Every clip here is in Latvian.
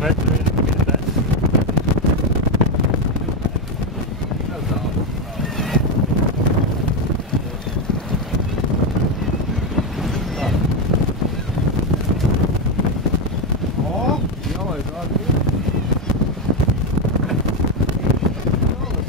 metru ir te.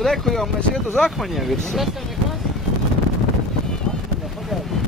Reku jau mēs iet uz akmeņiem virs. Tas tev nekas? Akmeņā pagaidām.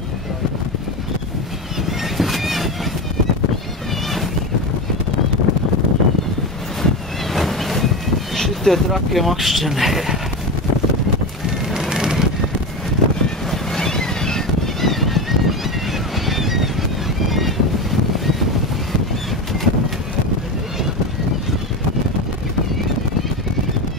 Šitie trakie makšķeni.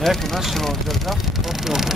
Neku National Geographic popildu.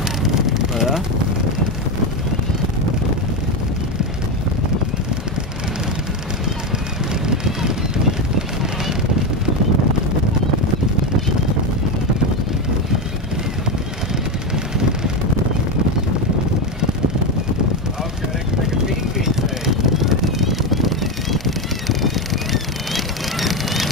Jā.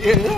Ir, jā?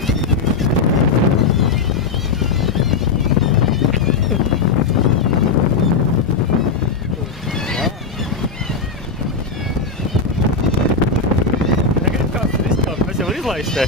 Negrib kāds tur izkāpt, mēs jau var izlaist te.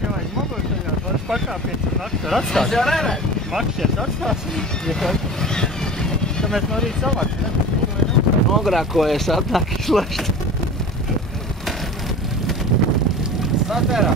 Tev vajag mogoļceļāt, varas pakāpiens un nakti var atstāt. Mēs jau neredz. Makšķiens atstāsim. Tad mēs no rīta savāks, ne? Nogrākojies, atnāk izlaist. Satērā.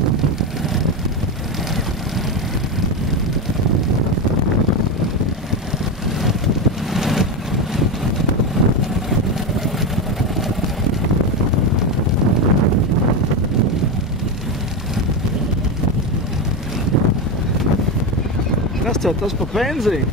Kas tev tas pa benzīnu?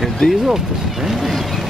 Ir dīzels tas benzīns.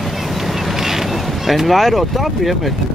Envairo tabi iemeti.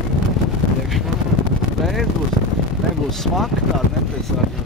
Reiz nebūs smaka tāda nepiesākļa.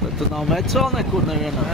Tad tu nav meco nekur nevienā.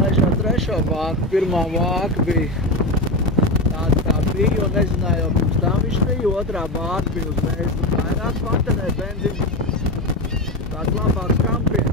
Laišā trešo vāku, pirmā vāka bija tāda kā bija, jo nezināju, jau pirms tam viņš bija, otrā vāka bija uzreiz vairāk patenē benzīnu. Tāds labāks kampiens.